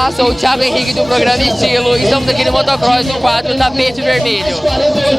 Olá, sou o Thiago Henrique do programa Estilo e estamos aqui no Motocross no quadro Tapete Vermelho.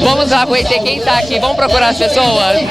Vamos lá conhecer quem está aqui, vamos procurar as pessoas?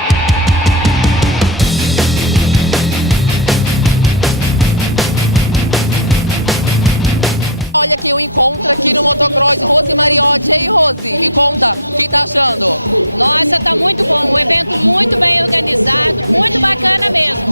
Olha quem eu encontro aqui no Motocross, Rose Mariotti. E aí, Rose, me conta, o que tá achando? Nossa, tá muito bom, um evento muito bem organizado, muito bacana mesmo.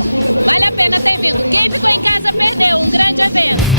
Vale a pena ter vindo. Quem ficou em casa perdeu, um grande evento.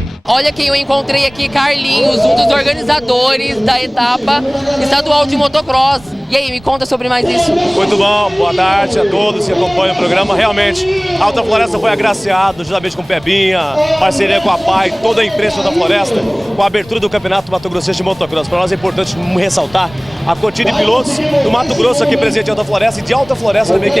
Olha quem eu encontrei aqui, Carlinhos, um dos organizadores da etapa estadual de motocross. E aí, me conta sobre mais isso. Muito bom, boa tarde a todos que acompanham o programa. Realmente, a Alta Floresta foi agraciado, juntamente com o Pebinha, parceria com a PAI, toda a imprensa da Floresta, com a abertura do Campeonato Mato Grossense de Motocross. Para nós é importante ressaltar a cotia de pilotos do Mato Grosso aqui presente em Alta Floresta e de Alta Floresta também que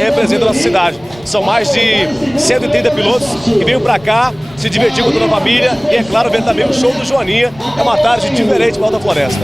representa a nossa cidade. São mais de 130 pilotos que veio para cá se divertir com toda a família e, é claro, ver também o show do Joaninha. É uma tarde diferente para Alta Floresta.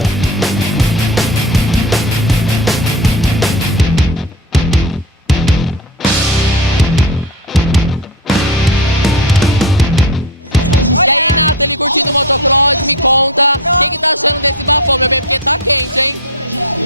E aí, Nathalie, curtindo o motocross, me conta, o que tá achando desse bafão, meu bem? Porque tá quente, hein?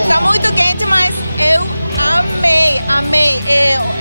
Tá muito quente, mas eu amei.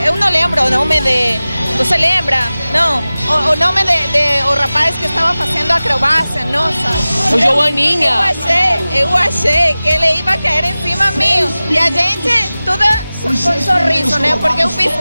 Eu não lembro o nome de... Você lembra? Não, o nome de o rapaz que estava fazendo acrobacia, nossa. O Joaninha. Eu achei que ele ia cair em cima meu. E a gente, toda com sorriso, né? Porque eu fiz...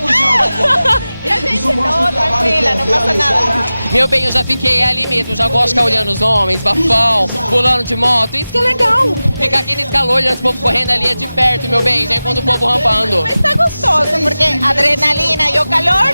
E a gente, não, tranquila, não passa nada. Meu bem, eu já fiquei ali mesmo, já gosto de ficar olhando os homens, bafão, pulando de moto, isso que é legal. Ficar aqui nesse calor, olhando esse povo correndo ali é de perto, meu bem, já enquanto o povo rampando. Mas tá gostoso, porque adrenalina e o calor...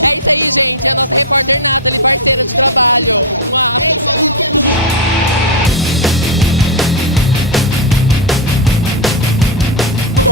É isso aí, gente, é a nossa repórter Nathalie, parceira de trabalho. É isso aí.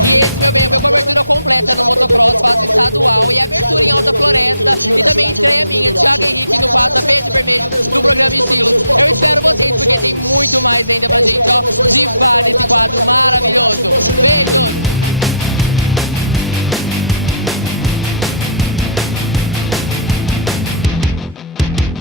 E esse, meu bem, foi a cobertura completa no motocross, fase estadual e abertura em Alta Floresta e também estreia minha, Thiago Henrique, no quadro Tapete Vermelho do programa Estilos. Eu espero vocês, porque tem muito mais ainda pra gente, ó, divar nesse quadro maravilhoso. Beijos!